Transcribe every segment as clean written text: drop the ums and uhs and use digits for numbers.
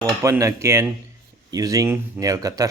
Open a can using nail cutter.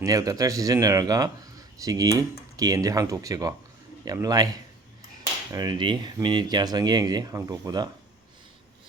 Nail cutter sizinaraga sigi can je hangtokse ko. Yam lai. Already minute kya sang yengji hangtokpoda.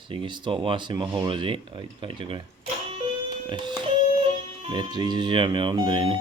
Sigi stopwatch sima horoji. Ai kai jagre. Battery ji jam yamdreni.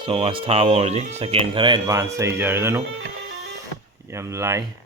Stopwatch tha horoji. Second khara advance sai jardano. Yam lai.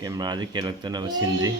Camera ji kelakta na sinji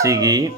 sigi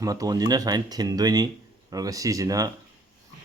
maton jina sain thindoi ni aruga sisina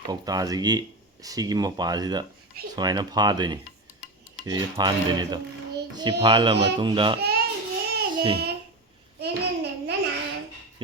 kokta ji sigi mapa ji da saina pha doi ni si phan doi ni da si phala matungda si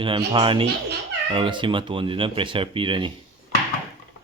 sain pha ni aruga si maton jina pressure pi rani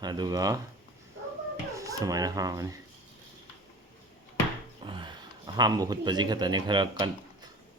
aduga samaina hangani ham bahut baji khatane khara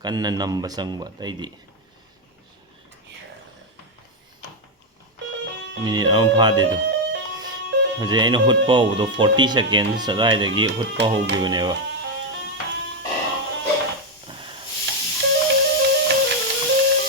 kanna namba sangba taidi minute am phade do haje aina hutpa do 40 seconds sadai dagi hutpa hogibane ba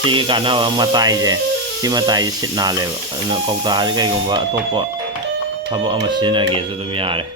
si kana matai je si matai sitna le ba kokta ji kai gumba atopa thabo ama sina ge su dum yare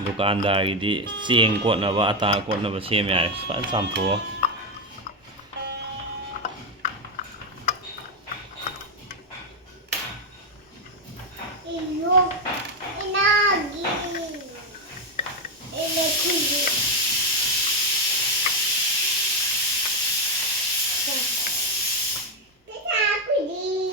दुकानदार की Cheng कोटनब अता कोटनब same यारे fun चामथो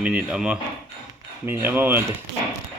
minute ama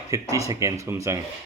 50 seconds kum sang